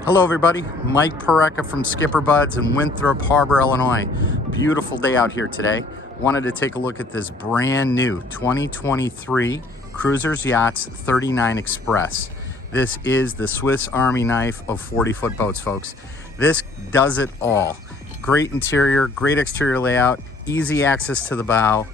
Hello everybody, Mike Parecka from SkipperBud's in Winthrop Harbor, Illinois. Beautiful day out here today. Wanted to take a look at this brand new 2023 Cruisers Yachts 39 Express. This is the Swiss Army knife of 40-foot boats, folks. This does it all. Great interior, great exterior layout, easy access to the bow.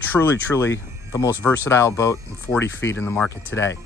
Truly the most versatile boat in 40 feet in the market today.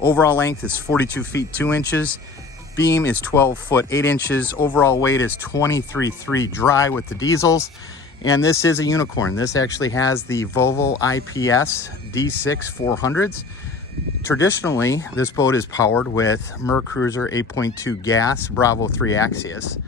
Overall length is 42 feet 2 inches. Beam is 12 foot 8 inches. Overall weight is 23.3 dry with the diesels. And this is a unicorn. This actually has the Volvo IPS D6 400s. Traditionally, this boat is powered with Mercruiser 8.2 gas Bravo 3 Axius,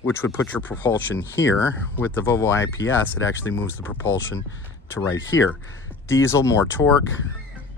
which would put your propulsion here. With the Volvo IPS, it actually moves the propulsion to right here. Diesel, more torque,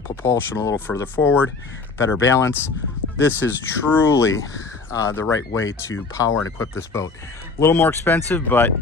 propulsion a little further forward, better balance. This is truly the right way to power and equip this boat. A little more expensive, but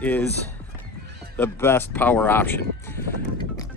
is the best power option.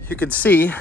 You can see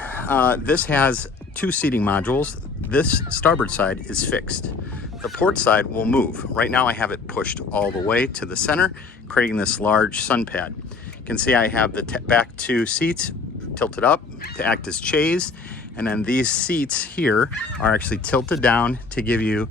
this has 2 seating modules. This starboard side is fixed. The port side will move. Right now I have it pushed all the way to the center, creating this large sun pad. You can see I have the back 2 seats tilted up to act as chaise. And then these seats here are actually tilted down to give you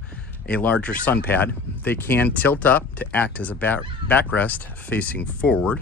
a larger sun pad. They can tilt up to act as a backrest facing forward.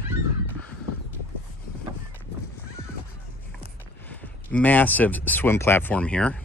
Massive swim platform here.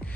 You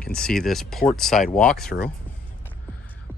can see this port side walkthrough.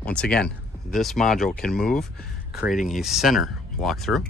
Once again, this module can move, creating a center walkthrough.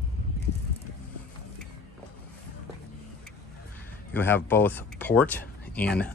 You have both port and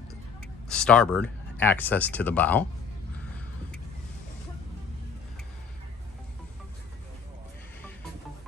starboard access to the bow.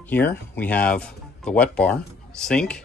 Here we have the wet bar, sink.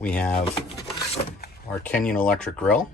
We have our Kenyon electric grill,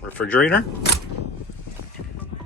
refrigerator,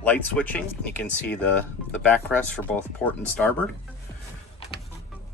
light switching. You can see the backrest for both port and starboard.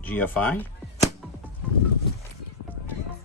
GFI.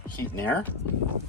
Heat and air. You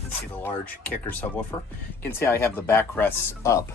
can see the large kicker subwoofer. You can see I have the backrests up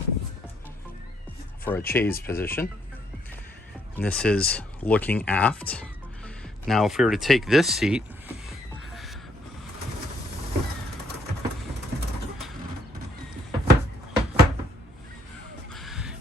for a chaise position. And this is looking aft. Now if we were to take this seat,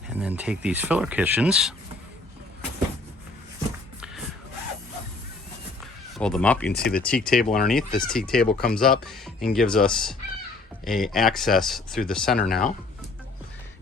and then take these filler cushions, fold them up, you can see the teak table underneath. This teak table comes up and gives us a access through the center now.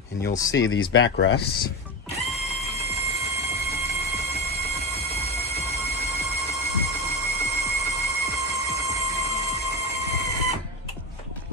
And you'll see these backrests.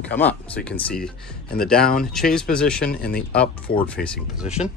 Come up, so you can see in the down chaise position, in the up forward facing position.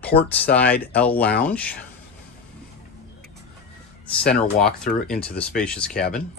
Port side L lounge. Center walkthrough into the spacious cabin.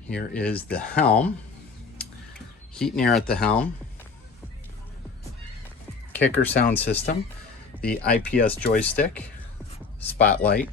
Here is the helm. Heat and air at the helm. Kicker sound system. The IPS joystick. Spotlight.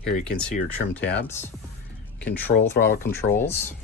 Here you can see your trim tabs. Throttle controls.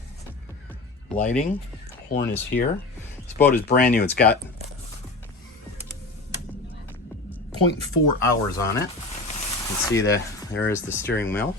Lighting. Horn is here. This boat is brand new. It's got 0.4 hours on it. You can see that there is the steering wheel.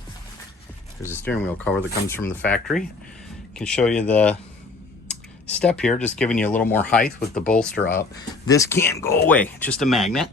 There's a steering wheel cover that comes from the factory. I can show you the step here, just giving you a little more height with the bolster up. This can't go away, just a magnet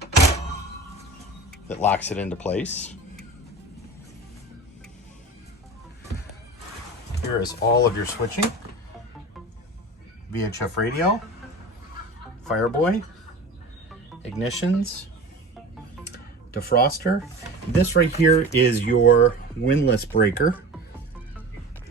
that locks it into place. Here is all of your switching. VHF radio, Fireboy, ignitions, defroster. This right here is your windlass breaker.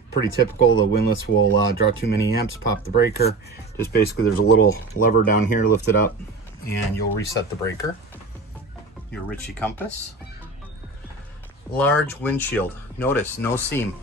Pretty typical, the windlass will draw too many amps, pop the breaker. Just basically there's a little lever down here, lift it up, and you'll reset the breaker. Your Ritchie compass. Large windshield. Notice, no seam.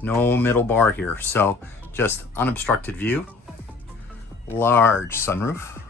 No middle bar here, so just unobstructed view. Large sunroof.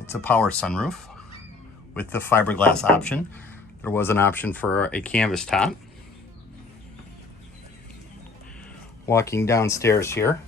It's a power sunroof. with the fiberglass option. There was an option for a canvas top. Walking downstairs here.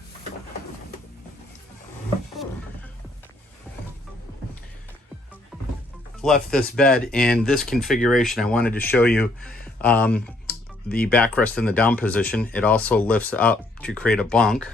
Left this bed in this configuration. I wanted to show you the backrest in the down position. It also lifts up to create a bunk.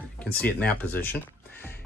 You can see it in that position.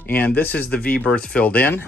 And this is the V berth filled in.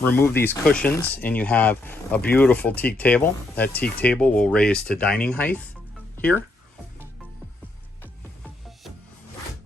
Remove these cushions and you have a beautiful teak table. That teak table will raise to dining height here.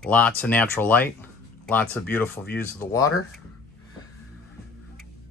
Lots of natural light, lots of beautiful views of the water.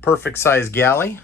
Perfect size galley,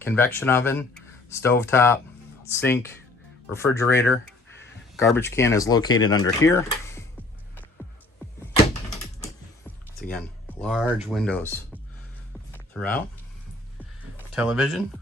convection oven, stovetop, sink, refrigerator. Garbage can is located under here. It's again, large windows throughout. Television,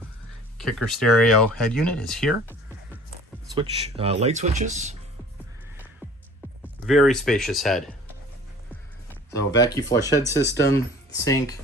kicker stereo head unit is here. Switch, light switches. Very spacious head. So vacuum flush head system, sink.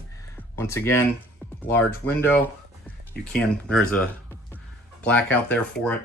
Once again, large window. There's a blackout there for it.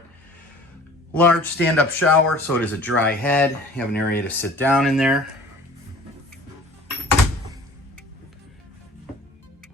Large stand-up shower, so it is a dry head. You have an area to sit down in there.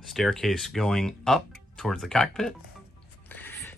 Staircase going up towards the cockpit.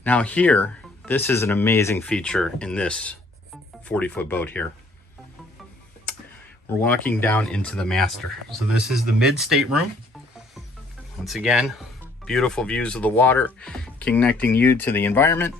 Now here, this is an amazing feature in this 40-foot boat here. We're walking down into the master. So this is the mid stateroom. Once again, beautiful views of the water, connecting you to the environment.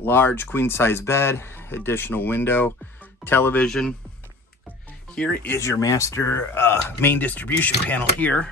Large queen size bed, additional window, television. Here is your master main distribution panel here.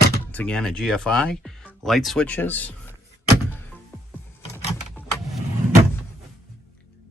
Once again, a GFI, light switches.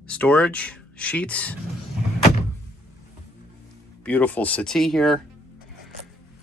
Storage, sheets. Beautiful settee here.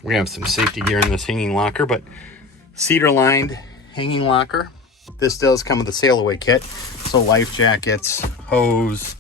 We have some safety gear in this hanging locker, but cedar lined hanging locker. This does come with a sail away kit. So life jackets, hose,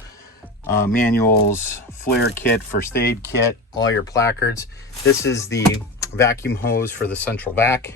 manuals, flare kit, first aid kit, all your placards. This is the vacuum hose for the central vac,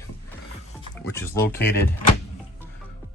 which is located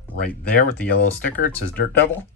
right there with the yellow sticker. It says Dirt Devil.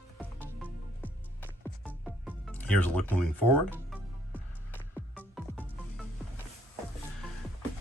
Here's a look moving forward.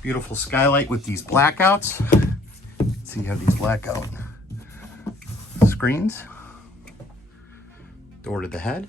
Beautiful skylight with these blackouts. So you have these blackout screens. Door to the head.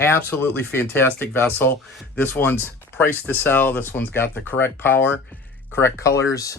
Absolutely fantastic vessel. This one's priced to sell. This one's got the correct power, correct colors.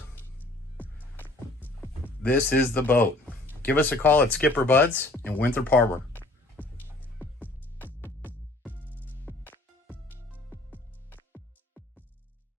This is the boat. Give us a call at SkipperBud's in Winthrop Harbor.